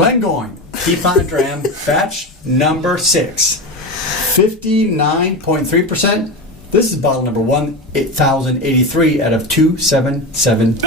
Glengoyne Teapot Dram, batch number 6. 59.3%. This is bottle number 1083 out of 2772.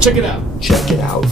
Check it out. Check it out.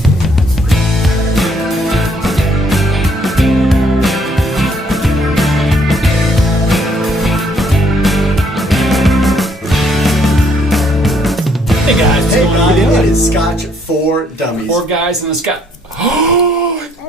Hey guys, what's going on? It is Scotch for Dummies. 4 guys in the Scotch. Oh, it's a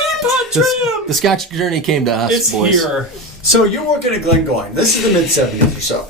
teapot trim. The Scotch journey came to us, It's boys. here. So you're working at Glengoyne. This is the mid-70s or so.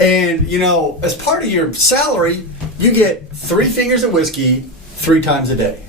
And, you know, as part of your salary, you get 3 fingers of whiskey 3 times a day.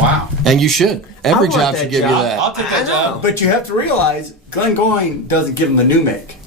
Wow. And you should. Every I want job that should give you job. that. I'll take that job. But you have to realize Glengoyne doesn't give them the new make.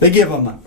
They give them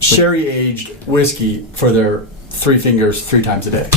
sherry-aged whiskey for their 3 fingers 3 times a day.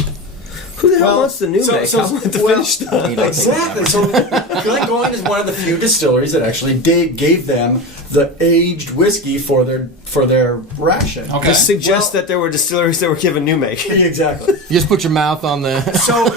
Who the hell wants the new make? I want the finished stuff. Exactly. So Glengoyne is one of the few distilleries that actually gave them the aged whiskey for their ration. Okay. This suggests that there were distilleries that were given new make. Exactly. You just put your mouth on the... So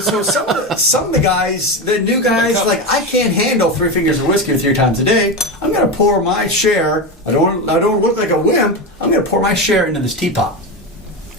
some of the guys, the new guys, like, I can't handle 3 fingers of whiskey 3 times a day. I'm gonna pour my share. I don't look like a wimp. I'm gonna pour my share into this teapot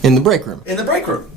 in the break room. in the break room.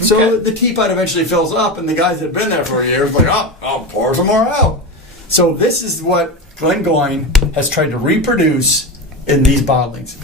So the teapot eventually fills up, and the guys that have been there for years like, oh, I'll pour some more out. So this is what Glengoyne has tried to reproduce in these bottlings.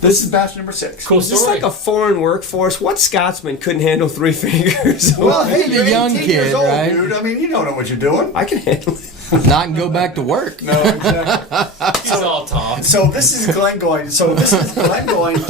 This is batch number 6. Cool Is this story. like a foreign workforce? What Scotsman couldn't handle 3 fingers? Well, hey, He's a you're young 18 years kid, old, right? dude. I mean, you don't know what you're doing. I can handle it. Not and go back to work. No, exactly. He's all talk. So this is Glengoyne. So this is Glengoyne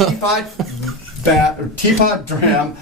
Teapot Dram,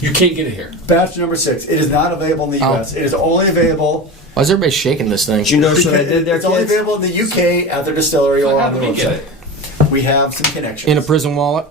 You can't get it here. batch number 6. It is not available in the U.S. It is only available. Why is everybody shaking this thing? Did you notice what I did there, It's only kids? available in the UK at their distillery or How on did their we get website. it? We have some connections. In a prison wallet?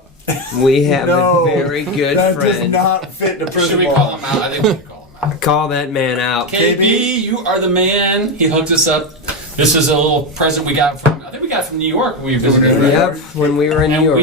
We have No, a very good that does friend. not fit in a prison Should we wall. call him out? I think we should call him out. Call that man out. KB, you are the man. He hooked us up. This is a little present we got from, I think we got from New York when we visited. right? Yep, when we were in And New York.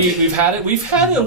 we've had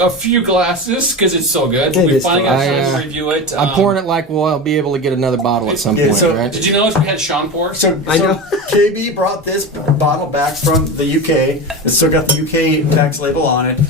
a few glasses because it's so good. It We is finally got a delicious. chance to review it. I'm pouring it like we'll be able to get another bottle at some Yeah, point, so- right? Did you notice we had Sean pour? So I know. KB brought this bottle back from the UK. It's still got the UK tax label on it.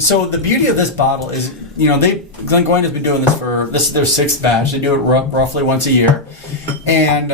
So the beauty of this bottle is, you know, Glengoyne has been doing this this is their 6th batch. They do it roughly once a year, and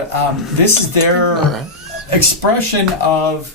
this is their expression of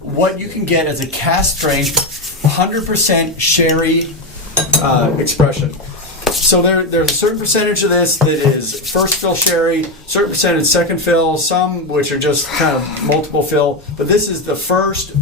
what you can get as a cask strength, 100% sherry expression. So there's a certain percentage of this that is first fill sherry, certain percentage second fill, some which are just kind of multiple fill. But this is the first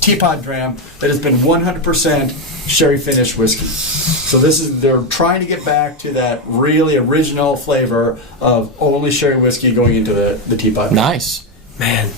teapot dram that has been 100% sherry finished whiskey. So they're trying to get back to that really original flavor of only sherry whiskey going into the teapot. Nice. Man,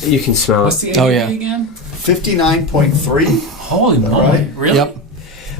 you can smell What's it. the Oh, ABV yeah. again? 59.3. Holy moly. Right? Really? Yep.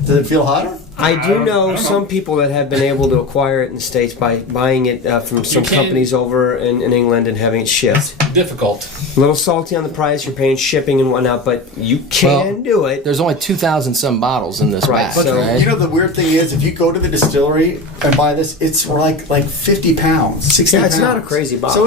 Does it feel hotter? I do I know don't some know. people that have been able to acquire it in the States by buying it from some can- companies over in England and having it shipped. Difficult. A little salty on the price, you're paying shipping and whatnot, but you can do it. There's only 2,000 some bottles in this Right, batch, But so- right? you know the weird thing is, if you go to the distillery and buy this, it's like 50 pounds, 60 Yeah, pounds. it's not a crazy bottle. So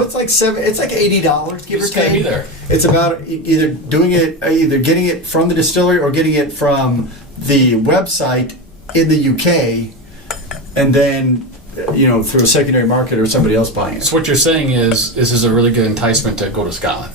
it's like $80, give or It's gotta take. be there. It's about either getting it from the distillery or getting it from the website in the UK, and then through a secondary market or somebody else buying it. So what you're saying is this is a really good enticement to go to Scotland.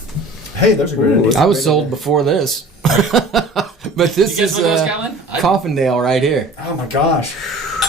Hey, there's a great idea. I was sold before this. But this You guys is wanna go to Scotland? Coffindale right here. Oh my gosh!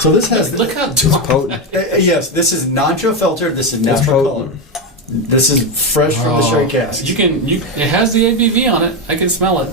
So this has Look how potent. yes, this is non-chill filtered. This is natural color. potent. This is fresh from the sherry cask. It has the ABV on it. I can smell it.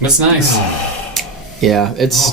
It's nice. Yeah, it's...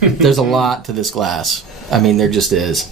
There's a lot to this glass. I mean, there just is.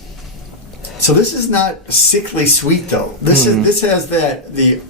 So this is not sickly sweet though. This has that the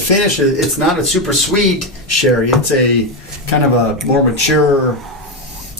finish. It's not a super sweet sherry. It's a kind of a more mature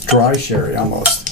dry sherry almost.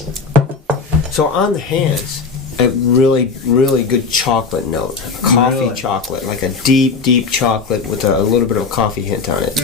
So on the hands, a really, really good chocolate note. A coffee Really? chocolate, like a deep, deep chocolate with a little bit of a coffee hint on it.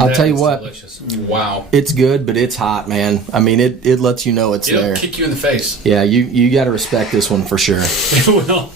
I'll tell you what. Delicious. Wow. It's good, but it's hot, man. I mean, it lets you know it's It'll there. kick you in the face. Yeah, you got to respect this one for sure. It will.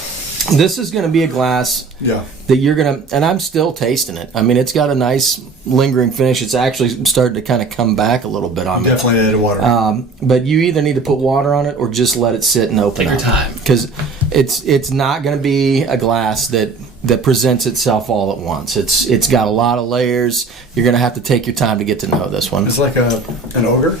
This is going to be a glass Yeah. that you're going to, and I'm still tasting it. I mean, it's got a nice lingering finish. It's actually starting to kind of come back a little bit on me. Definitely added water. But you either need to put water on it or just let it sit and open Take your up. time. Because it's not going to be a glass that presents itself all at once. It's got a lot of layers. You're going to have to take your time to get to know this one. It's like an ogre.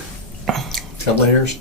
It's got layers.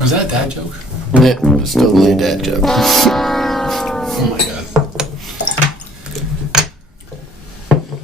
Was that a dad joke? It was totally a dad joke. Oh my god.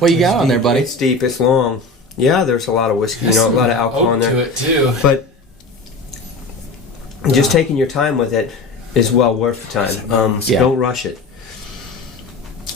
What you got on there, buddy? It's deep. It's long. Yeah, there's a lot of whiskey. A lot of alcohol in oak there. to it too. But just taking your time with it is well worth the time. Yeah. Don't rush it.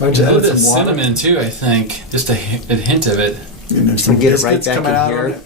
I A just little added bit of some water. cinnamon too, I think. Just a hint of it. And there's some And get it right biscuits back coming in out here. on it.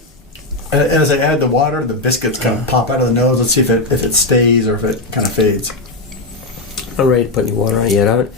As I add the water, the biscuits kind of pop out of the nose. Let's see if it stays or if it kind of fades. I'm not ready to put any water on it yet. I'm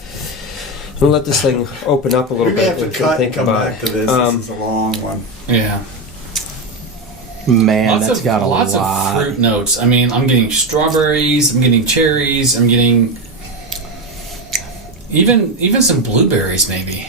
gonna let this thing open up a little We may bit. have to and cut and think come about back it. to this. This is a long one. Yeah. Man, that's got a lots lot. of fruit notes. I mean, I'm getting strawberries. I'm getting cherries. I'm getting even some blueberries, maybe.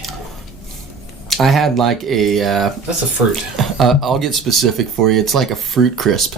I had like a. That's a fruit. I'll get specific for you. It's like a fruit crisp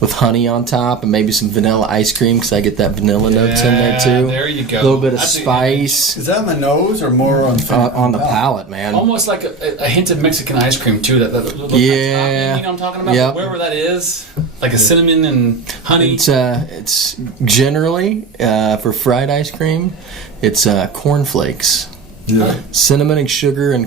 with honey on top and maybe some vanilla ice cream because I get that vanilla notes in there too. There you go. A little bit of That's spice Is that on the nose or more on on the palate, man. almost like a hint of Mexican ice cream too. That little Yeah. you know what I'm talking about? Yep. Wherever that is, like a cinnamon and honey. It's generally for fried ice cream. It's cornflakes, Yeah. cinnamon and sugar and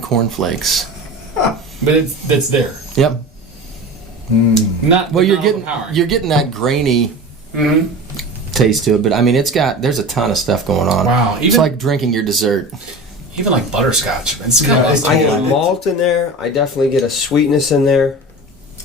cornflakes. But it's there. Yep. Not Well, you're not getting overpowering. that grainy taste to it, but I mean, there's a ton of stuff going on. Wow, It's even- like drinking your dessert. Even like butterscotch. It's kind Yeah, of it's I get a Yeah. malt in there. I definitely get a sweetness in there.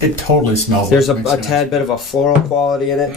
It totally smells. There's like a Mexican tad bit of a floral quality in it.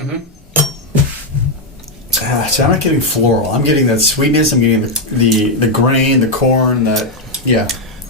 See, I'm not getting floral. I'm getting that sweetness. I'm getting the grain, the corn. That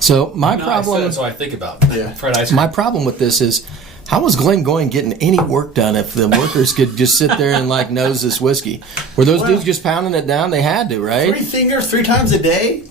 So my No, problem, that's what I think about. Yeah. Fried ice cream. my problem with this is, how was Glengoyne getting any work done if the workers could just sit there and like nose this whiskey? Were those Well- dudes just pounding it down? They had to, right? 3 fingers 3 times a day.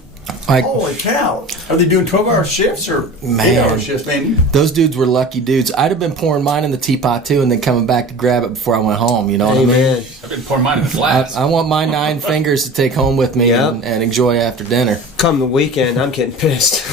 Like Holy cow! Are they doing 12-hour shifts or Man. 8-hour shifts? Man, those dudes were lucky dudes. I'd have been pouring mine in the teapot too, and then coming back to grab it before I went home. You know what I mean? Amen. I've been pouring mine in a glass. I want my 9 fingers to take home with me Yep. and enjoy after dinner. Come the weekend, I'm getting pissed.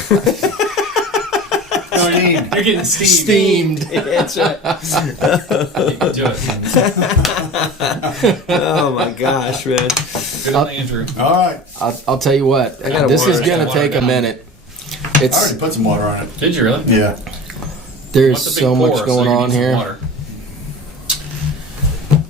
You're getting steamed. That's right. You can do it. Oh my gosh, man. Good on Andrew. all right. I'll tell you what. I gotta This water is it gonna down. take a minute. I It's already put some water on it. Did you really? Yeah. there's What's the big so pour, much going you on need some here. water.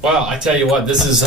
Well, I tell you what, this is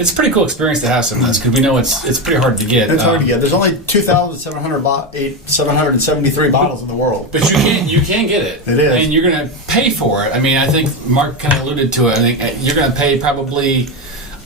it's a pretty cool experience to have some of this because we know it's pretty hard to get. It's hard to get. There's only 773 bottles in the world. But you can get it. It is. And you're going to pay for it. I mean, I think Mark kind of alluded to it. I think you're going to pay probably,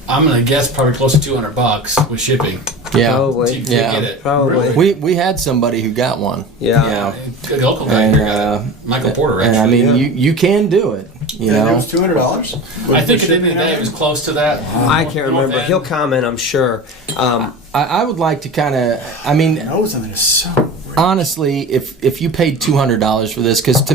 I'm going to guess probably close to $200 with shipping Yeah. Probably. to Yeah. get it. Probably. We had somebody who got one. Yeah. A local guy And, here got it. Michael Porter, And actually. I mean, you can do it. You And it know. was $200. I think at the end of the day, it was close to that. I can't remember. North He'll end. comment, I'm sure. I would like to kind of. I mean, The nose on it is so rich. honestly, if you paid $200 for this, because to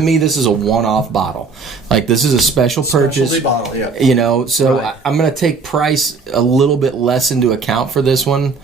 me this is a one-off bottle. Like this is a special purchase. Specialty bottle, yeah. You know, so Right. I'm going to take price a little bit less into account for this one,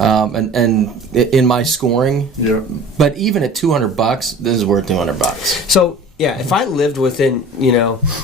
and in my scoring. Yeah. But even at $200, this is worth $200. So, yeah, if I lived within,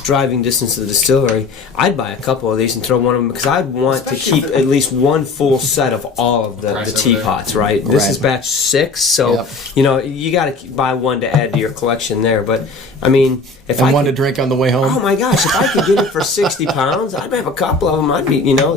driving distance of the distillery, I'd buy a couple of these and throw one of them because I'd want to Especially keep if the- at least one full set of all of the Price over teapots, right? This Right. is batch 6, so, Yep. you got to buy one to add to your collection there. But, I mean, if And I one to could, drink on the way home. oh my gosh, if I could get it for 60 pounds, I'd have a couple of them. I'd be, Yeah, no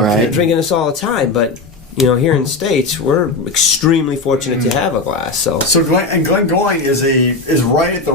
Right. kidding. drinking this all the time. But, here in the States, we're extremely fortunate to have a glass, so. So Glengoyne is right at the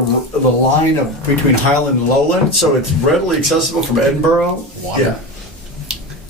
line of between Highland and Lowland, so it's readily accessible from Edinburgh. Water. Yeah.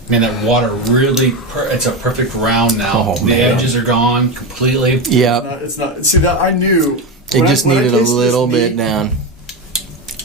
Man, that water really, it's a perfect round now. Oh, the man. edges are gone completely. Yeah. It's not. See that I knew It just when I needed a tasted little this bit neat, down.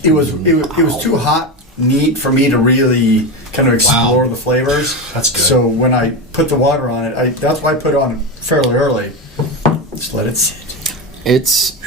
It was too hot neat for me to really kind of explore the flavors. That's good. So when I put the water on it, that's why I put it on fairly early. Just let it sit. It's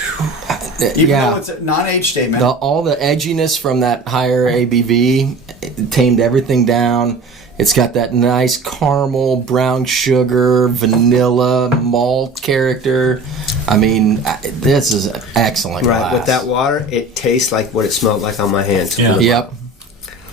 Even though it's a non-age statement. all the edginess from that higher ABV tamed everything down. It's got that nice caramel, brown sugar, vanilla, malt character. I mean, this is an excellent Right, glass. with that water, it tastes like what it smelled like on my hands. Yeah. Yep.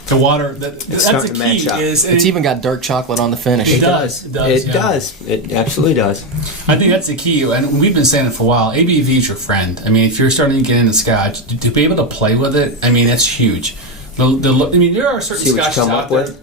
The water, that's starting the to match key. up. It's even got dark chocolate on the finish. It does. It Yeah. does. It absolutely does. I think that's the key, and we've been saying it for a while. ABV is your friend. I mean, if you're starting to get into Scotch, to be able to play with it, I mean, that's huge. I mean, there are certain See what you Scotches come out up there. with?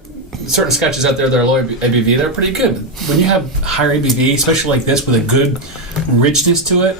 Certain Scotches out there that are low ABV, they're pretty good. But when you have higher ABV, especially like this with a good richness to it,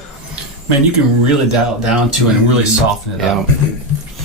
man, you can really dial it down to and really soften it up.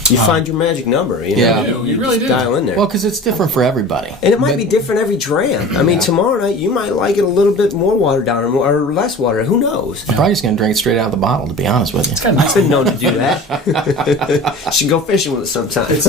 You find your magic number. You know? Yeah. You really just do. dial in there. Well, because it's different for everybody. And it might be different every dram. I mean, tomorrow night you might like it a little bit more watered down or less water. Who knows? I'm probably just going to drink it straight out of the bottle, to be honest with you. It's kind of I've been known to do that. Should go fishing with it sometime. It's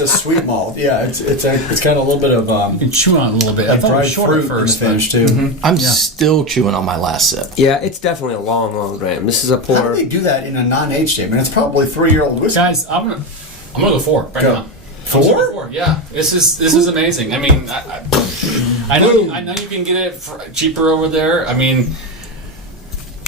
a sweet malt. Yeah, it's got a little bit of You can chew on it a little bit. I like thought it dried was short fruit at in the first, finish but too. I'm still chewing on my last sip. Yeah, it's definitely a long, long dram. This is a How pour. do they do that in a non-age statement? It's probably 3-year-old whiskey. guys, I'm gonna go 4 right Go. now. 4? I'm going 4. Yeah, this is amazing. I mean, I know you can get it for cheaper over there. I mean,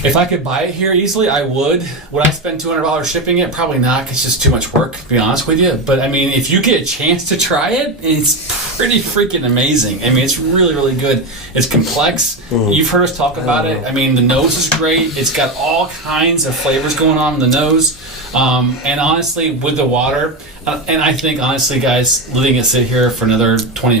if I could buy it here easily, I would. Would I spend $200 shipping it? Probably not. 'Cause it's just too much work, to be honest with you. But I mean, if you get a chance to try it, it's pretty freaking amazing. I mean, it's really, really good. It's complex. You've heard us talk about it. I mean, the nose is great. It's got all kinds of flavors going on in the nose. And honestly, with the water, and I think honestly, guys, letting it sit here for another 20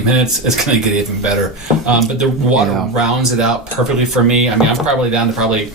minutes is going to get even better. But the water rounds it out perfectly for me. I mean, I'm probably down to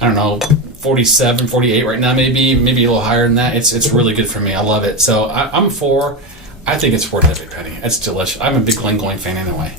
I don't know, 47, 48 right now, maybe a little higher than that. It's really good for me. I love it. So I'm 4. I think it's worth every penny. It's delicious. I'm a big Glengoyne fan anyway.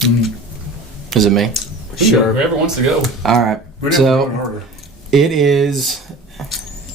Is it me? Sure. Whoever wants to go. All right. We didn't So go in order. it is.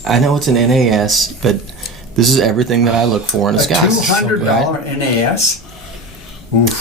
I know it's an NAS, but this is everything that I look for in a A Scotch. $200 right? NAS.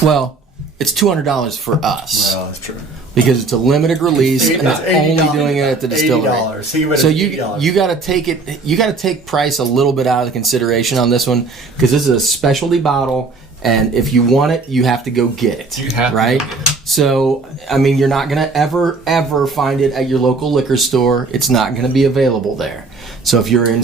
Well, it's $200 for us Well, that's true. because it's a limited release and That's it's only $80. doing it at the distillery. $80. Think of it So as you $80. got to take it. You got to take price a little bit out of the consideration on this one because this is a specialty bottle, and if you want it, you have to go get it. You have to right. go get it. So I mean, you're not gonna ever find it at your local liquor store. It's not gonna be available there. So if you're in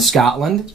Scotland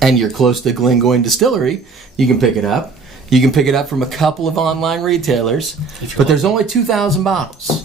and you're close to Glengoyne Distillery, you can pick it up. You can pick it up from a couple of online retailers, but there's only 2,000 bottles,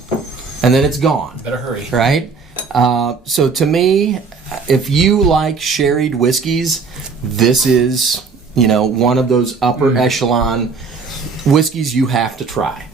and then it's gone. Better hurry. Right? So to me, if you like sherried whiskeys, this is, one of those upper echelon whiskeys you have to try.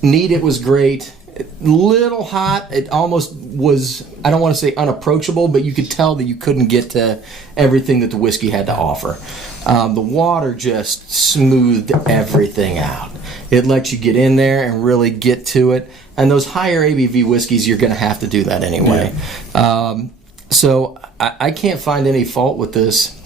Neat, it was great. Little hot. It almost was, I don't want to say unapproachable, but you could tell that you couldn't get to everything that the whiskey had to offer. The water just smoothed everything out. It lets you get in there and really get to it. And those higher ABV whiskeys, you're going to have to do that anyway. Yeah. So I can't find any fault with this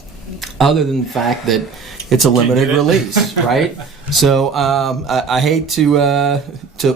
other than the fact that it's a limited release, right? So I hate to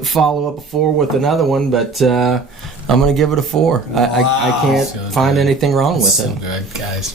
follow up a 4 with another one, but I'm going to give it a 4. I can't So find good. anything wrong with So it. good, guys.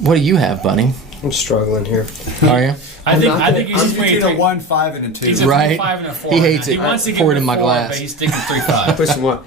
What do you have, Bunny? I'm struggling here. Are you? I think he's I'm between between a 1, 5, and a 2. He's a Right. 5 and a 4. He hates He it. wants to Pour give it in my 4, glass. but he's sticking 3.5. Put some more.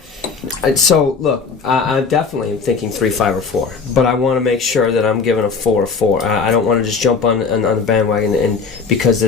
So look, I definitely am thinking 3, 5, or 4, but I want to make sure that I'm giving a 4 or 4. I don't want to just jump on the bandwagon and because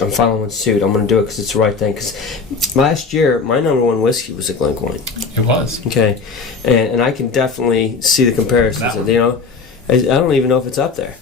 I'm following suit. I'm going to do it because it's the right thing. Because last year my number 1 whiskey was a Glengoyne. It was. Okay, and I can definitely see the comparisons. That one. I don't even know if it's up there.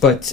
But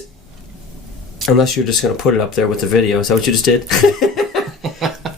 unless you're just going to put it up there with the video, is that what you just did?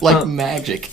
Like magic.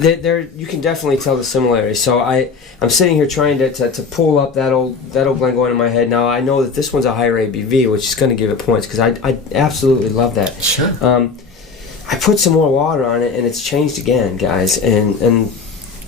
There, you can definitely tell the similarities. So I'm sitting here trying to pull up that old Glengoyne in my head. Now I know that this one's a higher ABV, which is going to give it points because I absolutely love that. Sure. I put some more water on it and it's changed again, guys. And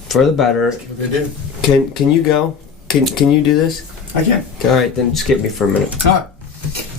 for the better. What they do. Can you go? Can you do this? I can. All right, then skip me for a minute. All right.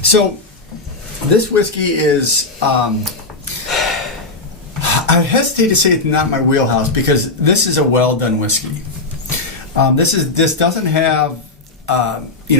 So this whiskey is. I hesitate to say it's not my wheelhouse because this is a well done whiskey. This doesn't have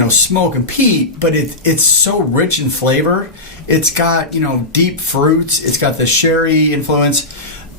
smoke and peat, but it's so rich in flavor. It's got deep fruits. It's got the sherry influence.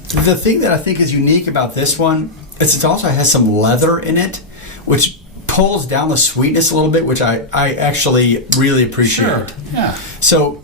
The thing that I think is unique about this one is it also has some leather in it, which pulls down the sweetness a little bit, which I actually really appreciate. Sure. Yeah. So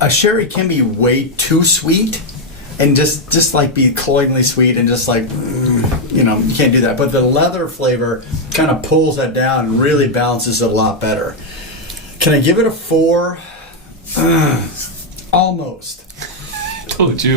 a sherry can be way too sweet and just like be cloyingly sweet and just like you can't do that. But the leather flavor kind of pulls that down and really balances it a lot better. Can I give it a 4? Almost. Told you.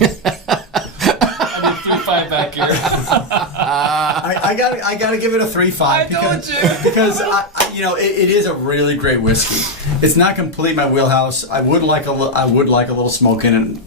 I need 3.5 back here. I gotta give it a 3.5 because it is a really great whiskey. It's not completely my wheelhouse. I would like a little smoke in it.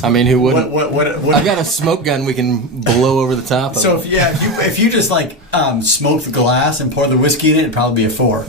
I mean, who wouldn't? What I've got a smoke gun we can blow over the top of. So if you just like smoke the glass and pour the whiskey in it, it'd probably be a 4.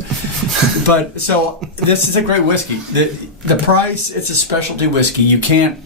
But so this is a great whiskey. The price, it's a specialty whiskey. You can't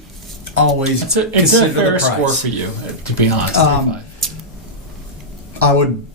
always It's a consider fair the price. score for you, to be honest. 3.5. I would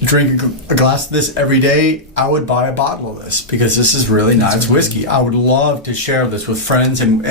drink a glass of this every day. I would buy a bottle of this because this is really nice whiskey. I would love to share this with friends and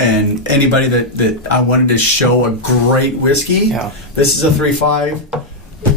anybody that I wanted to show a great whiskey. Yeah. This is a 3.5.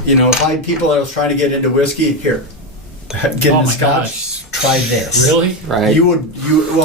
If I had people that was trying to get into whiskey, here, get into Scotch. Try this. Really? Right.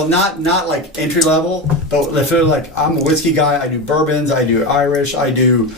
Not like entry level, but if they're like, I'm a whiskey guy. I do bourbons. I do Irish. I do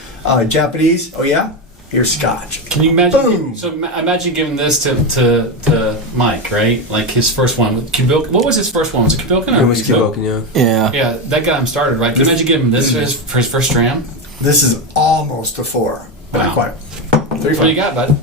Japanese. Oh yeah. Here's Scotch. Can you imagine? Boom. So imagine giving this to Mike, right? Like his first one with Kubilkin. What was his first one? Was it Kubilkin or It was Kubilkin, Yeah. Yeah, that got him started, right? Can you imagine giving him this for his first dram? This is almost a 4, but not quite. 3.5. What do you got, bud?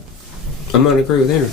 I'm going to agree with Andrew.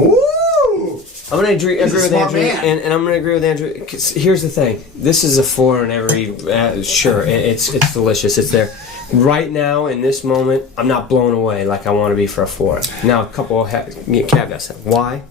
Ooh! I'm going to agree with smart Andrew, man. and I'm going to agree with Andrew. 'Cause here's the thing: this is a 4 in every. Sure, it's delicious. It's there. Right now, in this moment, I'm not blown away like I want to be for a 4. Now, a couple of caveats. Why?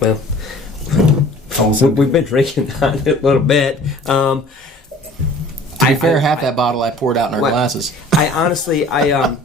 Well, we've been drinking that a little bit. To be fair, half that bottle I poured out in our glasses. I honestly, I'm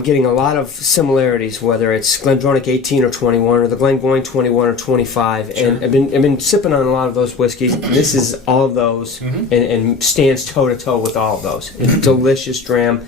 getting a lot of similarities, whether it's Glendronach 18 or 21, or the Glengoyne 21 or 25, and I've been sipping on a lot of those whiskeys. This is all of those, and stands toe to toe with all of those. It's a delicious dram.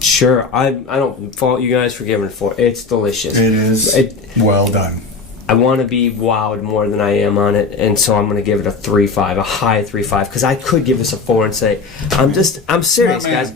Sure, I don't fault you guys for giving it 4. It's delicious. It is well done. I want to be wowed more than I am on it, and so I'm going to give it a 3.5, a high 3.5, because I could give this a 4 and say, I'm serious, guys.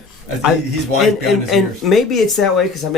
He's wise beyond his years. And maybe it's that way because I'm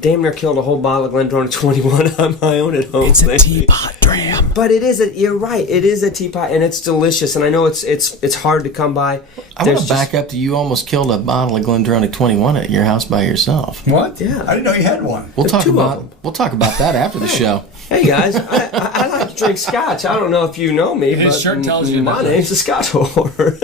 damn near killed a whole bottle of Glendronach 21 on my own at home. It's a teapot dram. But you're right, it is a teapot, and it's delicious, and I know it's hard to come by. I want to back up to you almost killed a bottle of Glendronach 21 at your house by yourself. What? Yeah. I didn't know you had one. We'll talk 2 of them. about that after the show. Hey guys, I like to drink Scotch. I don't know if you know me, His but shirt tells you my that. name's the Scotch whore.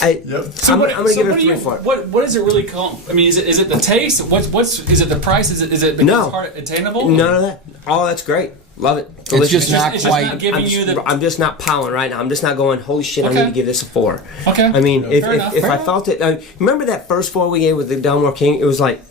Yep. I'm going to give it a 3.5. What is it really called? I mean, is it the taste? Is it the price? Is it because No. it's hard attainable? None of that. Oh, that's great. Love it. Delicious. just not It's quite- just not giving you the. I'm just not piling right now. I'm just not going, holy shit, I Okay. need to give this a 4. Okay. I mean, if Fair enough. I felt it... remember that first 4 we gave with the Delmore King? It was like,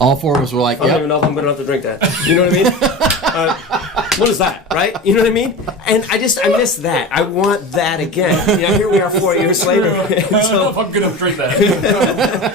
All 4 of us were like, I don't even yep. know if I'm going to have to drink that. You know what I mean? What is that, right? You know what I mean? And I miss that. I want that again. Here we are 4 years later. I don't know if I'm gonna drink that.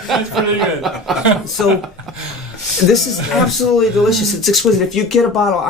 That's pretty good. So this is absolutely delicious. It's exquisite. If you get a bottle,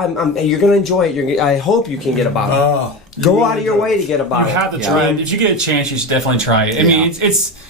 you're going to enjoy it. I hope you can get a bottle. Oh, Go out of your way to get a You bottle. have to try it. If you get a chance, you should definitely try it.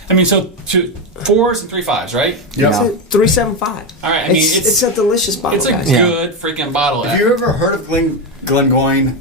I mean, so 4s and 3.5s, right? Yep. Yeah. 375. All right. I mean, it's a delicious bottle. It's a guys. good freaking bottle. If you ever heard of Glengoyne,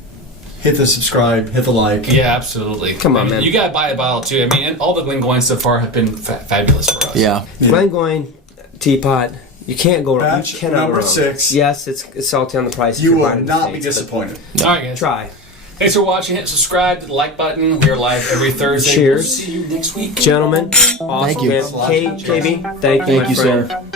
hit the subscribe, hit the like. Yeah, absolutely. Come on, I mean, man. You gotta buy a bottle too. I mean, and all the Glengoyne so far have been fabulous for us. Yeah. Glengoyne Teapot. You can't go wrong. Batch You cannot number go wrong. 6. Yes, it's salty on the price. You if you're will buying it in not the be States, but disappointed. All right, guys. Try. Thanks for watching. Hit subscribe to the like button. We are live every Thursday. Cheers. We'll see you next week. Gentlemen, awesome. Thank you. Man. KB, thank you, Thank my you, friend. sir.